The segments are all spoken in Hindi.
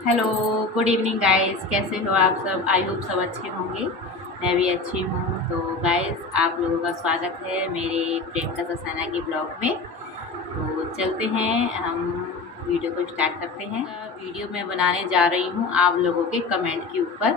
Hello, good evening guys. कैसे हो आप सब? आई होप सब अच्छे होंगे। मैं भी अच्छी हूँ। तो गाइस, आप लोगों का स्वागत है मेरे प्रियंका ससाना के ब्लॉग में। तो चलते हैं, हम वीडियो को स्टार्ट करते हैं। वीडियो मैं बनाने जा रही हूँ आप लोगों के कमेंट के ऊपर,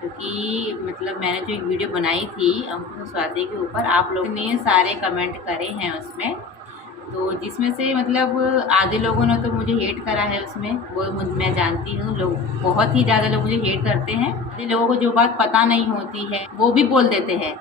क्योंकि मतलब मैंने जो एक वीडियो बनाई थी अंकुश स्वाति के ऊपर, आप लोगों ने सारे कमेंट करे हैं उसमें। तो जिसमें से मतलब आधे लोगों ने तो मुझे हेट करा है उसमें, वो मैं जानती हूँ। लोग बहुत ही ज़्यादा लोग मुझे हेट करते हैं। आधे लोगों को जो बात पता नहीं होती है वो भी बोल देते हैं।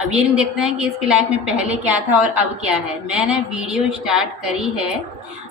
अब ये नहीं देखते हैं कि इसकी लाइफ में पहले क्या था और अब क्या है। मैंने वीडियो स्टार्ट करी है,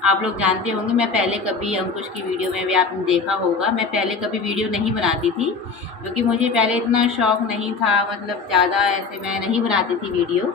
आप लोग जानते होंगे। मैं पहले कभी अंकुश की वीडियो में भी आपने देखा होगा, मैं पहले कभी वीडियो नहीं बनाती थी, क्योंकि मुझे पहले इतना शौक नहीं था। मतलब ज़्यादा ऐसे मैं नहीं बनाती थी वीडियो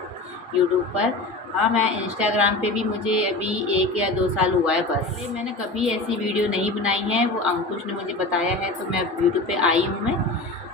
यूट्यूब पर। हाँ, मैं इंस्टाग्राम पे भी मुझे अभी 1 या 2 साल हुआ है बस। पहले मैंने कभी ऐसी वीडियो नहीं बनाई है, वो अंकुश ने मुझे बताया है तो मैं यूट्यूब पे आई हूँ मैं।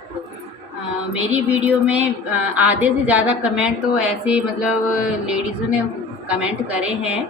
तो मेरी वीडियो में आधे से ज़्यादा कमेंट तो ऐसे मतलब लेडीज़ों ने कमेंट करे हैं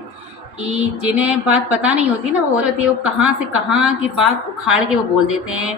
कि जिन्हें बात पता नहीं होती ना, वो होती है, वो कहाँ से कहाँ की बात उखाड़ के वो बोल देते हैं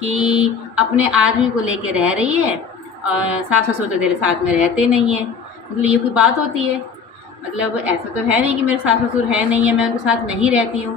कि अपने आदमी को लेके रह रही है और सास ससुर तो तेरे साथ में रहते नहीं है। मतलब ये कोई बात होती है? मतलब ऐसा तो है नहीं कि मेरे सास ससुर है नहीं है, मैं उनके साथ नहीं रहती हूँ।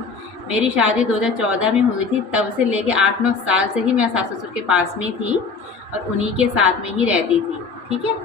मेरी शादी 2014 में हुई थी, तब से लेके 8-9 साल से ही मैं सास ससुर के पास में थी और उन्हीं के साथ में ही रहती थी। ठीक है।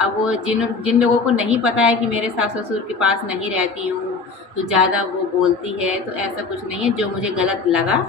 अब वो जिन जिन लोगों को नहीं पता है कि मेरे सास ससुर के पास नहीं रहती हूँ, तो ज़्यादा वो बोलती है, तो ऐसा कुछ नहीं है। जो मुझे गलत लगा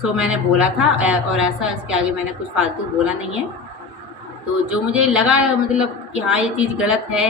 सो मैंने बोला था, और ऐसा इसके आगे मैंने कुछ फालतू बोला नहीं है। तो जो मुझे लगा मतलब कि हाँ, ये चीज़ गलत है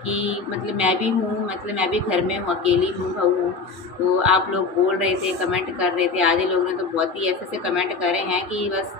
कि मतलब मैं भी हूँ, मतलब मैं भी घर में हूँ, अकेली हूँ, बहू हूँ। तो आप लोग बोल रहे थे, कमेंट कर रहे थे, आधे लोगों ने तो बहुत ही ऐसे ऐसे कमेंट करे हैं कि बस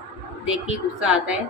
देख के गुस्सा आता है।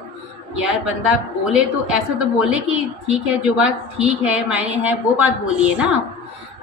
यार, बंदा बोले तो ऐसा तो बोले कि ठीक है, जो बात ठीक है, मायने है, वो बात बोलिए ना।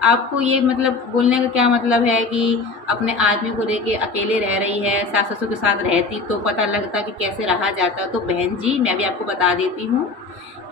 आपको ये मतलब बोलने का क्या मतलब है कि अपने आदमी को लेके अकेले रह रही है, सास ससुर के साथ रहती तो पता लगता कि कैसे रहा जाता। तो बहन जी, मैं भी आपको बता देती हूँ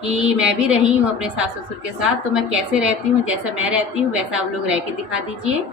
कि मैं भी रही हूँ अपने सास ससुर के साथ, तो मैं कैसे रहती हूँ, जैसा मैं रहती हूँ वैसा आप लोग रह के दिखा दीजिए।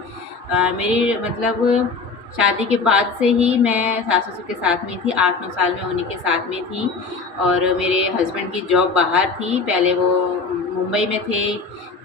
मेरी मतलब शादी के बाद से ही मैं सास ससुर के साथ में थी, 8-9 साल में उन्हीं के साथ में थी। और मेरे हस्बैंड की जॉब बाहर थी, पहले वो मुंबई में थे,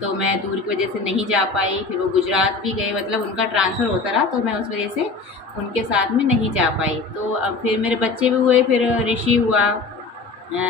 तो मैं दूर की वजह से नहीं जा पाई। फिर वो गुजरात भी गए, मतलब उनका ट्रांसफ़र होता रहा, तो मैं उस वजह से उनके साथ में नहीं जा पाई। तो अब फिर मेरे बच्चे भी हुए, फिर ऋषि हुआ।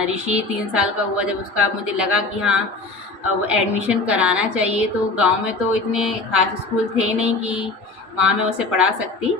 ऋषि 3 साल का हुआ जब उसका, मुझे लगा कि हाँ, अब एडमिशन कराना चाहिए। तो गांव में तो इतने खास स्कूल थे नहीं कि वहाँ मैं उसे पढ़ा सकती।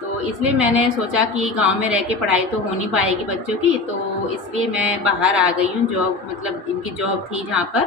तो इसलिए मैंने सोचा कि गांव में रह के पढ़ाई तो हो नहीं पाएगी बच्चों की, तो इसलिए मैं बाहर आ गई हूँ। जॉब मतलब इनकी जॉब थी जहाँ पर,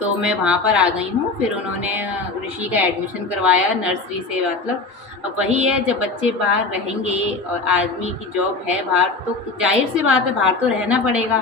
तो मैं वहाँ पर आ गई हूँ। फिर उन्होंने ऋषि का एडमिशन करवाया नर्सरी से। मतलब अब वही है, जब बच्चे बाहर रहेंगे और आदमी की जॉब है बाहर, तो जाहिर सी बात है बाहर तो रहना पड़ेगा।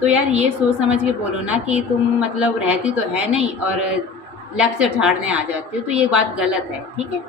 तो यार, ये सोच समझ के बोलो ना कि तुम मतलब रहती तो है नहीं और लेक्चर झाड़ने आ जाती हो, तो ये बात गलत है। ठीक है।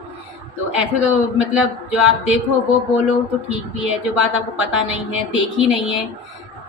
तो ऐसे तो मतलब जो आप देखो वो बोलो तो ठीक भी है, जो बात आपको पता नहीं है, देखी नहीं है,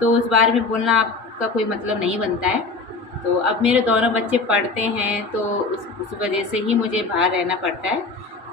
तो उस बारे में बोलना आपका कोई मतलब नहीं बनता है। तो अब मेरे दोनों बच्चे पढ़ते हैं, तो उस वजह से ही मुझे बाहर रहना पड़ता है।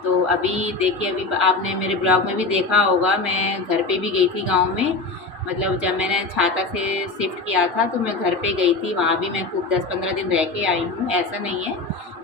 तो अभी देखिए, अभी आपने मेरे ब्लॉग में भी देखा होगा, मैं घर पे भी गई थी गांव में। मतलब जब मैंने छाता से शिफ्ट किया था तो मैं घर पे गई थी, वहाँ भी मैं खूब 10-15 दिन रह के आई हूँ। ऐसा नहीं है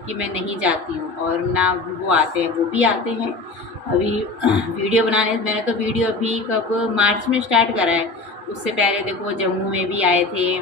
कि मैं नहीं जाती हूँ, और ना वो आते हैं, वो भी आते हैं। अभी वीडियो बनाने, मैंने तो वीडियो अभी कब मार्च में स्टार्ट करा है। उससे पहले देखो जम्मू में भी आए थे,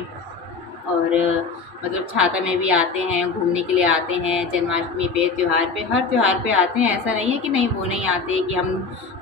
और मतलब छाता में भी आते हैं, घूमने के लिए आते हैं, जन्माष्टमी पे, त्यौहार पे, हर त्यौहार पे आते हैं। ऐसा नहीं है कि नहीं, वो नहीं आते, कि हम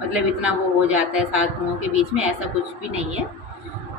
मतलब इतना वो हो जाता है सात लोगों के बीच में, ऐसा कुछ भी नहीं है।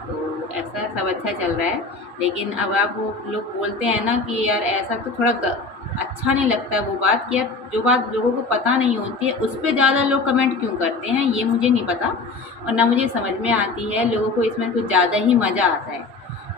तो ऐसा सब अच्छा चल रहा है। लेकिन अब आप वो लोग बोलते हैं ना कि यार ऐसा, तो थोड़ा अच्छा नहीं लगता है वो बात, कि यार जो बात लोगों को पता नहीं होती है उस पर ज़्यादा लोग कमेंट क्यों करते हैं, ये मुझे नहीं पता। और ना मुझे समझ में आती है, लोगों को इसमें कुछ ज़्यादा ही मज़ा आता है।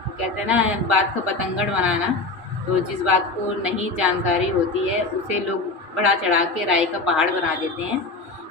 कहते हैं ना, बात को पतंगड़ बनाना। तो जिस बात को नहीं जानकारी होती है उसे लोग बढ़ा चढ़ा के राय का पहाड़ बना देते हैं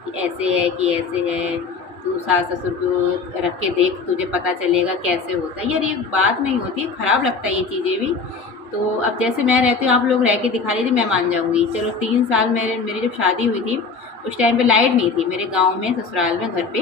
कि ऐसे है, कि ऐसे है, तू सास ससुर को रख के देख, तुझे पता चलेगा कैसे होता है। यार, ये बात नहीं होती है, ख़राब लगता है ये चीज़ें भी। तो अब जैसे मैं रहती हूँ, आप लोग रह के दिखा लीजिए, मैं मान जाऊँगी। चलो 3 साल मेरी जब शादी हुई थी, उस टाइम पे लाइट नहीं थी मेरे गाँव में, ससुराल में, घर पे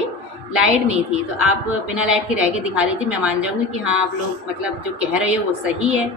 लाइट नहीं थी। तो आप बिना लाइट के रह के दिखा लीजिए, मैं मान जाऊँगी कि हाँ, आप लोग मतलब जो कह रहे हो वो सही है,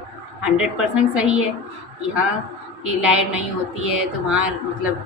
100% सही है कि हाँ, कि लाइट नहीं होती है तो वहाँ मतलब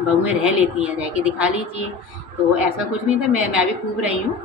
बहुएँ रह लेती हैं, रह के दिखा लीजिए। तो ऐसा कुछ नहीं था, मैं भी खूब रही हूँ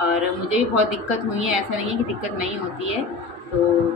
और मुझे भी बहुत दिक्कत हुई है, ऐसा नहीं है कि दिक्कत नहीं होती है। तो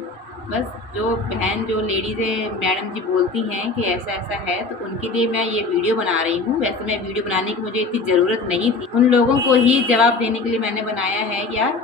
बस जो बहन, जो लेडीज़ें मैडम जी बोलती हैं कि ऐसा-ऐसा है, तो उनके लिए मैं ये वीडियो बना रही हूँ। वैसे मैं वीडियो बनाने की मुझे इतनी ज़रूरत नहीं थी, उन लोगों को ही जवाब देने के लिए मैंने बनाया है यार।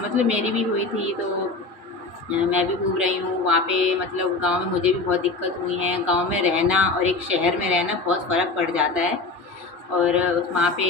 मतलब मेरी भी हुई थी तो मैं भी घूम रही हूँ वहाँ पे, मतलब गाँव में मुझे भी बहुत दिक्कत हुई है। गाँव में रहना और एक शहर में रहना बहुत फ़र्क पड़ जाता है। और वहाँ पे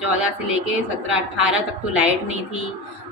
14 से लेके 17-18 तक तो लाइट नहीं थी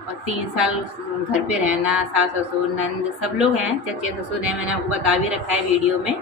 और 3 साल घर पे रहना, सास-ससुर, नंद सब लोग हैं, चचेरे-ससुर हैं, मैंने आपको बता भी रखा है वीडियो में।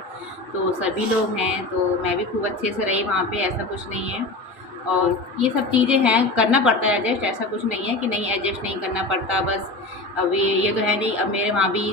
तो सभी लोग हैं, तो मैं भी खूब अच्छे से रही वहाँ पे, ऐसा कुछ नहीं है। और ये सब चीज़ें हैं, करना पड़ता है एडजस्ट, ऐसा कुछ नहीं है कि नहीं एडजस्ट नहीं करना पड़ता। बस अब ये तो है नहीं, अब मेरे वहाँ भी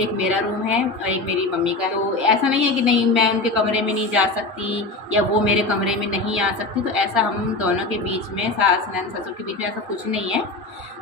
एक मेरा रूम है और एक मेरी मम्मी का है। तो ऐसा नहीं है कि नहीं मैं उनके कमरे में नहीं जा सकती या वो मेरे कमरे में नहीं आ सकती। तो ऐसा हम दोनों के बीच में, सास नंद ससुर के बीच में ऐसा कुछ नहीं है।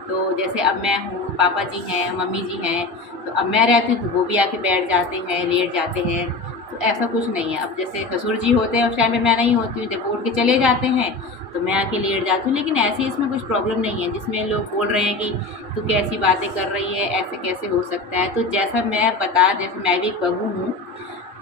तो जैसे अब मैं हूँ, पापा जी हैं, मम्मी जी हैं, तो अब मैं रहती हूँ तो वो भी आके बैठ जाते हैं, लेट जाते हैं। तो ऐसा कुछ नहीं है। अब जैसे ससुर जी होते हैं उस टाइम पे मैं नहीं होती हूँ, जब वो उठ के चले जाते हैं तो मैं आके लेट जाती हूँ। लेकिन ऐसे इसमें कुछ प्रॉब्लम नहीं है जिसमें लोग बोल रहे हैं कि तू कैसी बातें कर रही है, ऐसे कैसे हो सकता है। तो जैसा मैं बता, जैसे मैं भी एक बहू हूँ,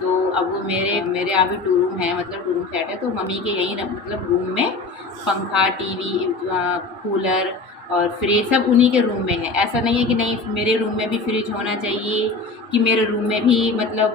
तो अब वो मेरे यहाँ भी 2 रूम है, मतलब 2 रूम सेट है। तो मम्मी के यहीं मतलब रूम में पंखा, टीवी, कूलर और फ्रिज सब उन्हीं के रूम में है। ऐसा नहीं है कि नहीं मेरे रूम में भी फ्रिज होना चाहिए, कि मेरे रूम में भी मतलब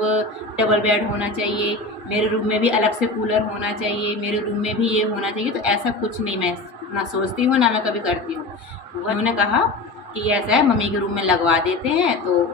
डबल बेड होना चाहिए, मेरे रूम में भी अलग से कूलर होना चाहिए, मेरे रूम में भी ये होना चाहिए। तो ऐसा कुछ नहीं मैं ना सोचती हूँ, ना मैं कभी करती हूँ। उन्होंने कहा कि ऐसा है, मम्मी के रूम में लगवा देते हैं, तो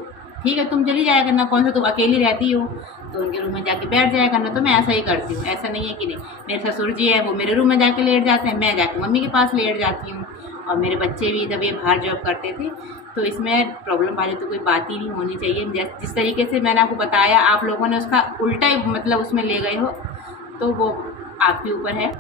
ठीक है तुम चली जाया करना, कौन सा तुम अकेली रहती हो, तो उनके रूम में जाके बैठ जाया करना। तो मैं ऐसा ही करती हूँ, ऐसा नहीं है कि नहीं। मेरे ससुर जी है, वो मेरे रूम में जाके लेट जाते हैं, मैं जाके मम्मी के पास लेट जाती हूँ। और मेरे बच्चे भी, जब ये बाहर जॉब करते थे, तो इसमें प्रॉब्लम वाली तो कोई बात ही नहीं होनी चाहिए। जिस तरीके से मैंने आपको बताया, आप लोगों ने उसका उल्टा ही मतलब उसमें ले गए हो, तो वो आपके ऊपर है।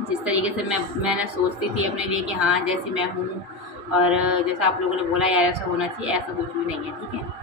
जिस तरीके से मैंने सोचती थी अपने लिए कि हाँ जैसी मैं हूँ, और जैसा आप लोगों ने बोला यार ऐसा होना चाहिए, ऐसा कुछ भी नहीं है, ठीक है।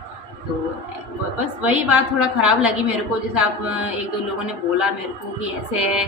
तो बस वही बात थोड़ा ख़राब लगी मेरे को, जैसे आप 1-2 लोगों ने बोला मेरे को कि ऐसे है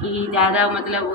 कि ज़्यादा मतलब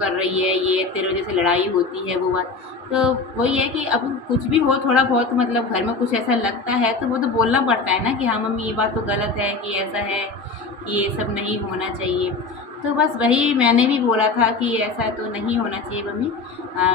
कर रही है, ये तेरे वजह से लड़ाई होती है, वो बात। तो वही है कि अब कुछ भी हो, थोड़ा बहुत मतलब घर में कुछ ऐसा लगता है तो वो तो बोलना पड़ता है ना कि हाँ मम्मी ये बात तो गलत है, कि ऐसा है, कि ये सब नहीं होना चाहिए। तो बस वही मैंने भी बोला था कि ऐसा तो नहीं होना चाहिए मम्मी।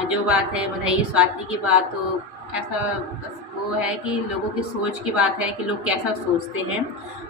जो बात है बताइए स्वाति की बात, तो ऐसा बस वो है कि लोगों की सोच की बात है कि लोग कैसा सोचते हैं।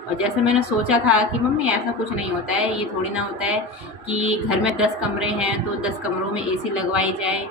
और जैसे मैंने सोचा था कि मम्मी ऐसा कुछ नहीं होता है, ये थोड़ी ना होता है कि घर में 10 कमरे हैं तो 10 कमरों में एसी लगवाई जाए।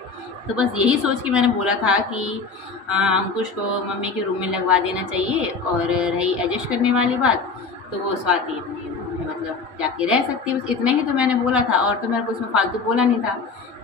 तो बस यही सोच के मैंने बोला था कि अंकुश को मम्मी के रूम में लगवा देना चाहिए। और रही एडजस्ट करने वाली बात, तो वो स्वाति अपने रूम में मतलब जाके रह सकती है, बस इतना ही तो मैंने बोला था। और तो मेरे को उसमें फालतू बोला नहीं था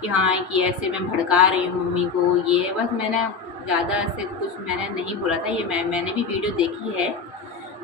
कि हाँ कि ऐसे मैं भड़का रही हूँ मम्मी को, ये बस मैंने ज़्यादा से कुछ मैंने नहीं बोला था। ये मैंने भी वीडियो देखी है,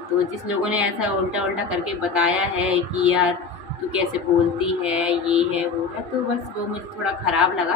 तो जिस लोगों ने ऐसा उल्टा करके बताया है कि यार तू कैसे बोलती है, ये है वो है, तो बस वो मुझे थोड़ा ख़राब लगा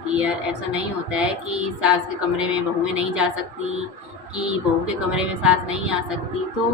कि यार ऐसा नहीं होता है कि सास के कमरे में बहुएँ नहीं जा सकती, कि बहू के कमरे में सास नहीं आ सकती। तो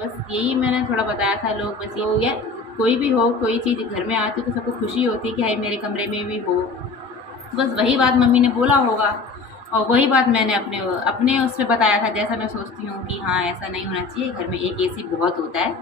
बस यही मैंने थोड़ा बताया था। लोग बस ये यार कोई भी हो, कोई चीज़ घर में आती तो सबको खुशी होती है कि हाय मेरे कमरे में भी हो। बस वही बात मम्मी ने बोला होगा और वही बात मैंने अपने उससे बताया था, जैसा मैं सोचती हूँ कि हाँ ऐसा नहीं होना चाहिए, घर में एक एसी बहुत होता है।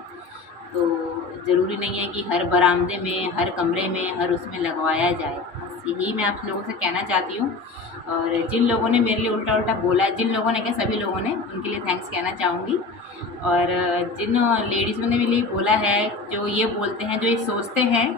तो ज़रूरी नहीं है कि हर बरामदे में, हर कमरे में, हर उसमें लगवाया जाए। बस यही मैं आप लोगों से कहना चाहती हूँ। और जिन लोगों ने मेरे लिए उल्टा बोला है, जिन लोगों ने क्या सभी लोगों ने, उनके लिए थैंक्स कहना चाहूँगी। और जिन लेडीज़ों ने मेरे लिए बोला है, जो ये बोलते हैं, जो ये सोचते हैं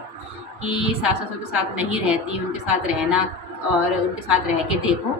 कि सास-ससुर के साथ नहीं रहती, उनके साथ रहना और उनके साथ रह के देखो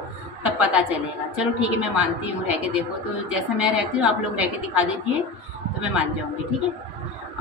तब पता चलेगा। चलो ठीक है, मैं मानती हूँ रह के देखो, तो जैसे मैं रहती हूँ आप लोग रह के दिखा दीजिए तो मैं मान जाऊँगी, ठीक है।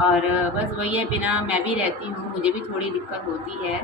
और बस वही है, बिना मैं भी रहती हूँ, मुझे भी थोड़ी दिक्कत होती है।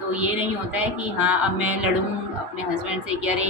तो ये नहीं होता है कि हाँ अब मैं लड़ूँ अपने हस्बैंड से कि अरे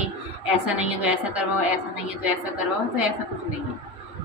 ऐसा नहीं है तो ऐसा करवाओ, ऐसा नहीं है तो ऐसा करवाओ, तो ऐसा कुछ नहीं है,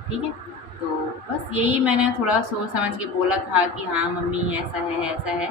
ठीक है। तो बस यही मैंने थोड़ा सोच समझ के बोला था कि हाँ मम्मी ऐसा है ऐसा है।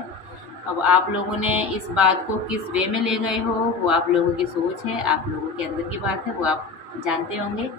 अब आप लोगों ने इस बात को किस वे में ले गए हो वो आप लोगों की सोच है, आप लोगों के अंदर की बात है, वो आप जानते होंगे।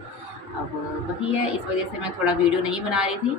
अब वही है, इस वजह से मैं थोड़ा वीडियो नहीं बना रही थी।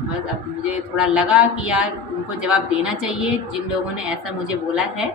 बस अब मुझे थोड़ा लगा कि यार उनको जवाब देना चाहिए जिन लोगों ने ऐसा मुझे बोला है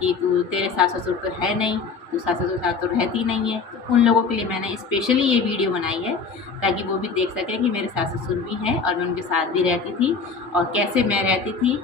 कि तू तेरे सास ससुर तो है नहीं, तू सास ससुर साथ तो रहती नहीं है। तो उन लोगों के लिए मैंने स्पेशली ये वीडियो बनाई है ताकि वो भी देख सकें कि मेरे सास ससुर भी हैं और मैं उनके साथ भी रहती थी और कैसे मैं रहती थी।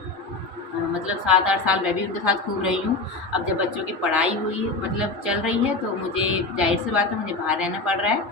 मतलब 7-8 साल मैं भी उनके साथ खूब रही हूँ। अब जब बच्चों की पढ़ाई हुई मतलब चल रही है तो मुझे जाहिर सी बात है मुझे बाहर रहना पड़ रहा है।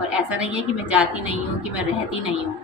और ऐसा नहीं है कि मैं जाती नहीं हूँ, कि मैं रहती नहीं हूँ,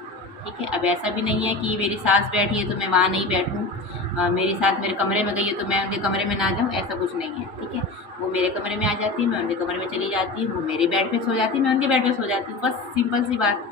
ठीक है। अब ऐसा भी नहीं है कि मेरी सास बैठी है तो मैं वहाँ नहीं बैठूँ, मेरी सास मेरे कमरे में गई है तो मैं उनके कमरे में ना जाऊँ, ऐसा कुछ नहीं है, ठीक है। वो मेरे कमरे में आ जाती है, मैं उनके कमरे में चली जाती हूँ, वो मेरे बेड पे सो जाती है, मैं उनके बेड पे सो जाती हूँ, बस सिंपल सी बात।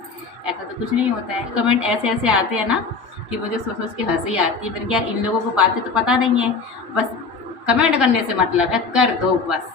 ऐसा तो कुछ नहीं होता है। कमेंट ऐसे ऐसे आते हैं ना कि मुझे सोच सोच के हंसी आती है। मैंने कहा यार इन लोगों को बातें तो पता नहीं है, बस कमेंट करने से मतलब है, कर दो बस।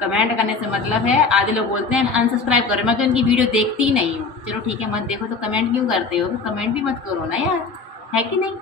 कमेंट करने से मतलब है। आधे लोग बोलते हैं अनसब्सक्राइब करो, मैं तो इनकी वीडियो देखती ही नहीं हूँ। चलो ठीक है मत देखो तो कमेंट क्यों करते हो, तो कमेंट भी मत करो ना यार, है कि नहीं।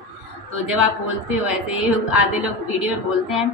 तो जब आप बोलते हो ऐसे, आधे लोग वीडियो में बोलते हैं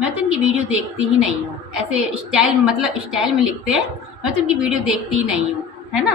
मैं तो इनकी वीडियो देखती ही नहीं हूँ, ऐसे स्टाइल मतलब स्टाइल में लिखते हैं मैं तो इनकी वीडियो देखती ही नहीं हूँ, है ना।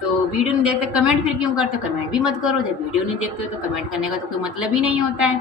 तो वीडियो नहीं देखते कमेंट फिर क्यों करते हो, कमेंट भी मत करो। जब वीडियो नहीं देखते हो तो कमेंट करने का तो कोई मतलब ही नहीं होता है,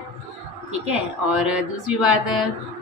ठीक है। और दूसरी बात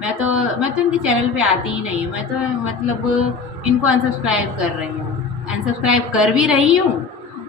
मैं तो इनके चैनल पे आती ही नहीं हूँ, मैं तो मतलब इनको अनसब्सक्राइब कर रही हूँ, अनसब्सक्राइब कर भी रही हूँ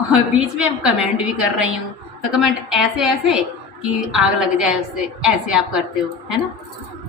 और बीच में कमेंट भी कर रही हूँ। तो कमेंट ऐसे ऐसे कि आग लग जाए उससे, ऐसे आप करते हो, है ना।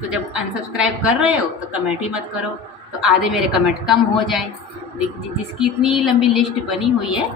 तो जब अनसब्सक्राइब कर रहे हो तो कमेंट ही मत करो, तो आधे मेरे कमेंट कम हो जाए। जिसकी इतनी लंबी लिस्ट बनी हुई है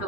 तो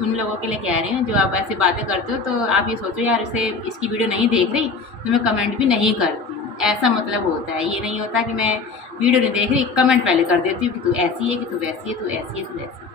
उन लोगों के लिए कह रही हूँ जो आप ऐसे बातें करते हो, तो आप ये सोचो यार इसे इसकी वीडियो नहीं देख रही तो मैं कमेंट भी नहीं करती हूँ, ऐसा मतलब होता है। ये नहीं होता कि मैं वीडियो नहीं देख रही कमेंट पहले कर देती हूँ कि तू ऐसी है, कि तू वैसी है, तू ऐसी है, तू वैसी है।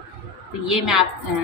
तो ये मैं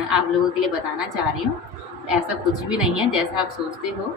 आप लोगों के लिए बताना चाह रही हूँ। ऐसा कुछ भी नहीं है जैसा आप सोचते हो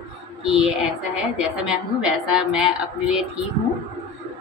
कि ये ऐसा है, जैसा मैं हूँ वैसा मैं अपने लिए ठीक हूँ।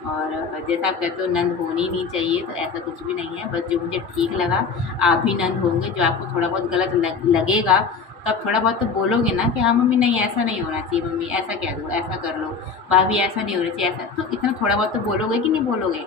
और जैसा आप कहते हो नंद होनी नहीं चाहिए, तो ऐसा कुछ भी नहीं है। बस जो मुझे ठीक लगा, आप भी नंद होंगे। जो आपको थोड़ा बहुत गलत लगेगा तो आप थोड़ा बहुत तो बोलोगे ना कि हाँ मम्मी नहीं ऐसा नहीं होना चाहिए, मम्मी ऐसा कह दो, ऐसा कर लो, भाभी ऐसा नहीं होना चाहिए, ऐसा। तो इतना थोड़ा बहुत तो बोलोगे कि नहीं बोलोगे।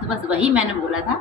तो बस वही मैंने बोला था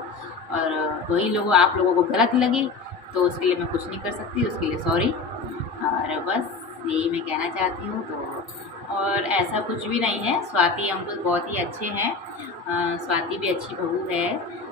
और वही लोग आप लोगों को गलत लगी तो उसके लिए मैं कुछ नहीं कर सकती, उसके लिए सॉरी। और बस यही मैं कहना चाहती हूँ। तो और ऐसा कुछ भी नहीं है, स्वाति अंकुश बहुत ही अच्छे हैं। स्वाति भी अच्छी बहू है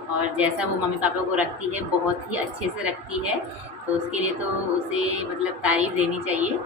और जैसा वो मम्मी पापा को रखती है बहुत ही अच्छे से रखती है, तो उसके लिए तो उसे मतलब तारीफ़ देनी चाहिए।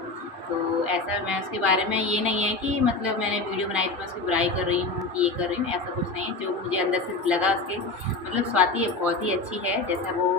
तो ऐसा मैं उसके बारे में ये नहीं है कि मतलब मैंने वीडियो बनाई तो मैं उसकी बुराई कर रही हूँ कि ये कर रही हूँ, ऐसा कुछ नहीं है। जो मुझे अंदर से लगा उसके मतलब स्वाति बहुत ही अच्छी है, जैसा वो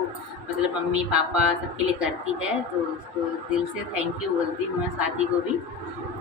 मतलब मम्मी पापा सबके लिए करती है, तो उसको दिल से थैंक यू बोलती हूँ मैं स्वाति को भी।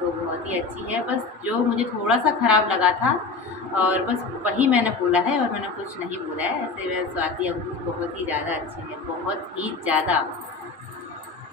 तो बहुत ही अच्छी है। बस जो मुझे थोड़ा सा ख़राब लगा था और बस वही मैंने बोला है और मैंने कुछ नहीं बोला है। ऐसे मैं स्वाति अंकुश बहुत ही ज़्यादा अच्छे हैं, बहुत ही ज़्यादा।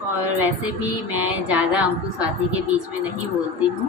और वैसे भी मैं ज़्यादा अंकुश स्वाति के बीच में नहीं बोलती हूँ,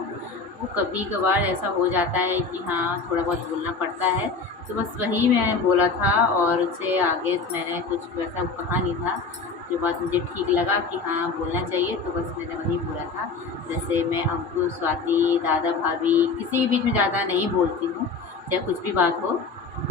वो कभी कभार ऐसा हो जाता है कि हाँ थोड़ा बहुत बोलना पड़ता है। तो बस वही मैं बोला था और उससे आगे मैंने कुछ वैसा कहा नहीं था। जो बात मुझे ठीक लगा कि हाँ बोलना चाहिए तो बस मैंने वही बोला था। जैसे मैं अंकुश स्वाति दादा भाभी किसी के बीच में ज़्यादा नहीं बोलती हूँ, चाहे कुछ भी बात हो,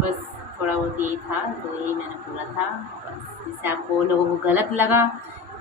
बस थोड़ा बहुत यही था। तो यही मैंने बोला था। बस जिससे आपको लोगों को गलत लगा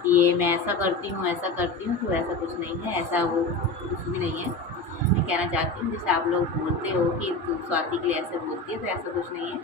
कि ये मैं ऐसा करती हूँ ऐसा करती हूँ, तो ऐसा कुछ नहीं है, ऐसा वो कुछ भी नहीं है। मैं कहना चाहती हूँ जैसे आप लोग बोलते हो कि तू स्वाति के लिए ऐसे बोलती है, तो ऐसा कुछ नहीं है।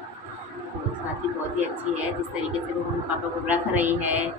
तो स्वाति बहुत ही अच्छी है, जिस तरीके से वो मम्मी पापा को रख रही है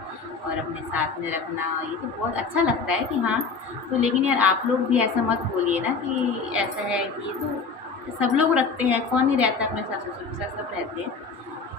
और अपने साथ में रखना, ये तो बहुत अच्छा लगता है कि हाँ। तो लेकिन यार आप लोग भी ऐसा मत बोलिए ना कि ऐसा है कि ये तो सब लोग रखते हैं, कौन नहीं रहता अपने सास ससुर के साथ, सब रहते हैं।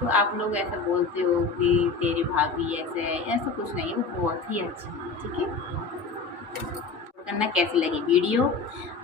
तो आप लोग ऐसा बोलते हो कि तेरी भाभी ऐसे है, ऐसा कुछ नहीं है, वो बहुत ही अच्छी है, ठीक है। करना कैसी लगी वीडियो,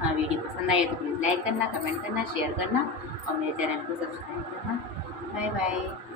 वीडियो पसंद आए तो प्लीज़ लाइक करना, कमेंट करना, शेयर करना और मेरे चैनल को सब्सक्राइब करना। Bye bye.